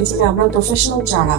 দেখেছি যে আমরা প্রফেশনাল যারা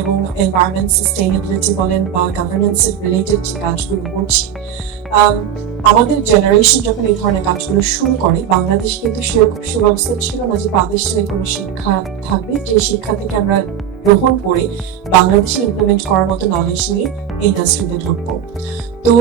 এবং এনভায়রনমেন্ট সাস্টেইনেবিলিটি বলেন বা গভর্নেন্স রিলেটেড যে কাজগুলো করছি, আমাদের জেনারেশন যখন এই ধরনের কাজগুলো শুরু করে, বাংলাদেশে কিন্তু সেরকম সুব্যবস্থা ছিল না যে প্রাতিষ্ঠানিক কোনো শিক্ষা থাকবে যে শিক্ষা থেকে আমরা গ্রহণ করে বাংলাদেশে ইমপ্লিমেন্ট করার মতো নলেজ নিয়ে ইন্ডাস্ট্রিতে ঢুকবো। তো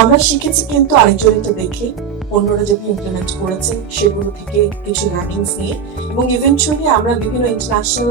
আমরা শিখেছি কিন্তু আরেকজনকে দেখে, অন্যরা যখন ইমপ্লিমেন্ট করেছে সেগুলো থেকে কিছু লার্নিংস নিয়ে, এবং ইভেন্চুয়ালি আমরা বিভিন্ন ইন্টারন্যাশনাল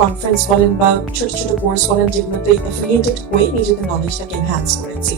কনফারেন্স বলেন বা ছোট ছোট কোর্স বলেন যেগুলোতে অ্যাফিলিয়েটেড হয়ে নিজেদের নলেজটাকে এনহ্যান্স করেছি।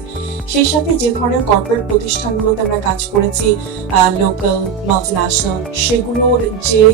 সেই সাথে যে ধরনের কর্পোরেট প্রতিষ্ঠানগুলোতে আমরা কাজ করেছি, লোকাল মাল্টিন্যাশনাল, সেগুলোর যে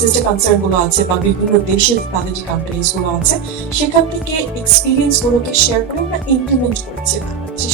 সিস্টার কনসার্ন গুলো আছে বা বিভিন্ন দেশের তাদের যে কোম্পানিজ গুলো আছে, সেখান থেকে এক্সপিরিয়েন্স গুলোকে শেয়ার করে আমরা ইমপ্লিমেন্ট করেছি।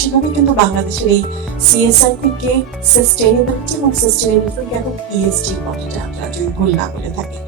সেভাবে কিন্তু বাংলাদেশের এই সিএসআর থেকে সাস্টেইনেবিলিটি এবং সাস্টেইনেবিলিটি এখন ইএসজি বডিটা আমরা যদি ভুল না বলে থাকি।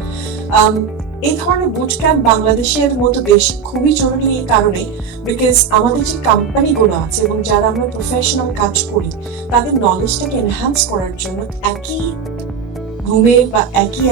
এই ধরনের বুট ক্যাম্প বাংলাদেশের মতো দেশে খুবই জরুরি এই কারণে, বিকজ আমাদের যে কোম্পানিগুলো আছে এবং যারা আমরা প্রফেশনাল কাজ করি, তাদের নলেজটাকে এনহ্যান্স করার জন্য একই রুমে বা একই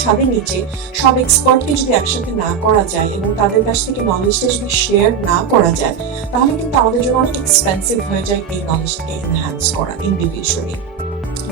ছাদের নিচে সব এক্সপার্টকে যদি একসাথে না করা যায় এবং তাদের কাছ থেকে নলেজটা যদি শেয়ার না করা যায়, তাহলে কিন্তু আমাদের জন্য অনেক এক্সপেন্সিভ হয়ে যায় এই নলেজটাকে এনহ্যান্স করা ইন্ডিভিজুয়ালি।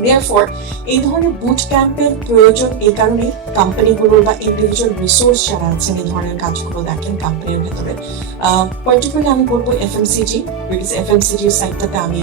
Therefore, এই ধরনের বুট ক্যাম্পের প্রয়োজন এই কারণে কোম্পানিগুলো বা ইন্ডিভিজুয়াল রিসোর্স যারা আছেন এই ধরনের কাজগুলো দেখেন কোম্পানির ভেতরে, পার্টিকুলারলি আমি বলবো এফএমসিজি, বিকজ এফএমসিজির সাইটটাতে আমি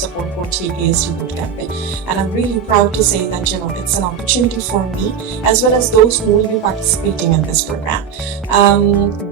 সাপোর্ট করছি ইএসজি বুট ক্যাম্পে, and I'm really proud to say that it's an opportunity for me as well as those who will be participating in this program.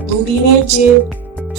দুদিনের যে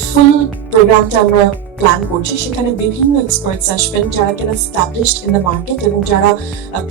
ফুল প্রোগ্রামটা আমরা প্ল্যান করছি, সেখানে বিভিন্ন এক্সপার্টস আসবেন যারা কিনা এস্টাবলিশড ইন দ্য মার্কেট এবং যারা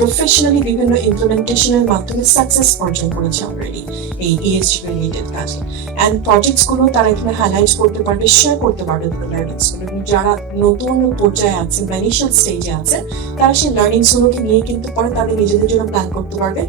প্রফেশনালি বিভিন্ন ইমপ্লিমেন্টেশনের মাধ্যমে সাকসেস অর্জন করেছে অলরেডি এই ইএসজি রিলেটেড কাজে। অ্যান্ড প্রজেক্টস গুলো তারা এখানে হাইলাইট করতে পারবে, শেয়ার করতে পারবে লার্নিংস গুলো, এবং যারা নতুন পর্যায়ে আছে বা ইনিশিয়াল স্টেজে আছে, তারা সেই লার্নিংস গুলোকে নিয়ে কিন্তু পরে তাদের নিজেদের জন্য প্ল্যান করতে পারবে।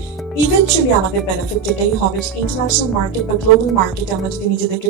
ইভেনচুয়ালি আমাদের বেনিফিট এটাই হবে যে ইন্টারন্যাশনাল মার্কেট বা গ্লোবাল মার্কেটে আমরা যদি নিজেদেরকে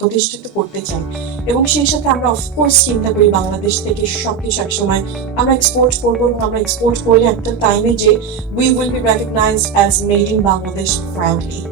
প্রতিষ্ঠিত করতে চাই, এবং সেই সাথে আমরা অফকোর্স চিন্তা করি বাংলাদেশ থেকে সবকিছু একসময় আমরা এক্সপোর্ট করবো, এবং আমরা এক্সপোর্ট করলে একটা টাইমে যে we will be recognized as made in Bangladesh proudly,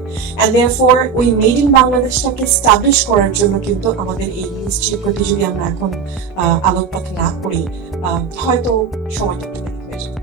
and therefore ওই মেড ইন বাংলাদেশটাকে এস্টাবলিশ করার জন্য কিন্তু আমাদের এই ইন্ডাস্ট্রির প্রতি যদি আমরা এখন আলোকপাত না করি, হয়তো সময়টা একটু দেরি হয়ে যাবে।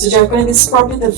So যার কারণে this is probably the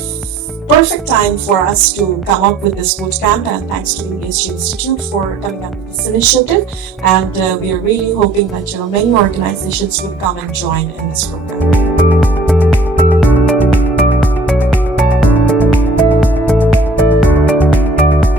perfect time for us to come up with this boot camp, and thanks to the ESG Institute for coming up with this initiative, and we are really hoping that many organizations will come and join in this program.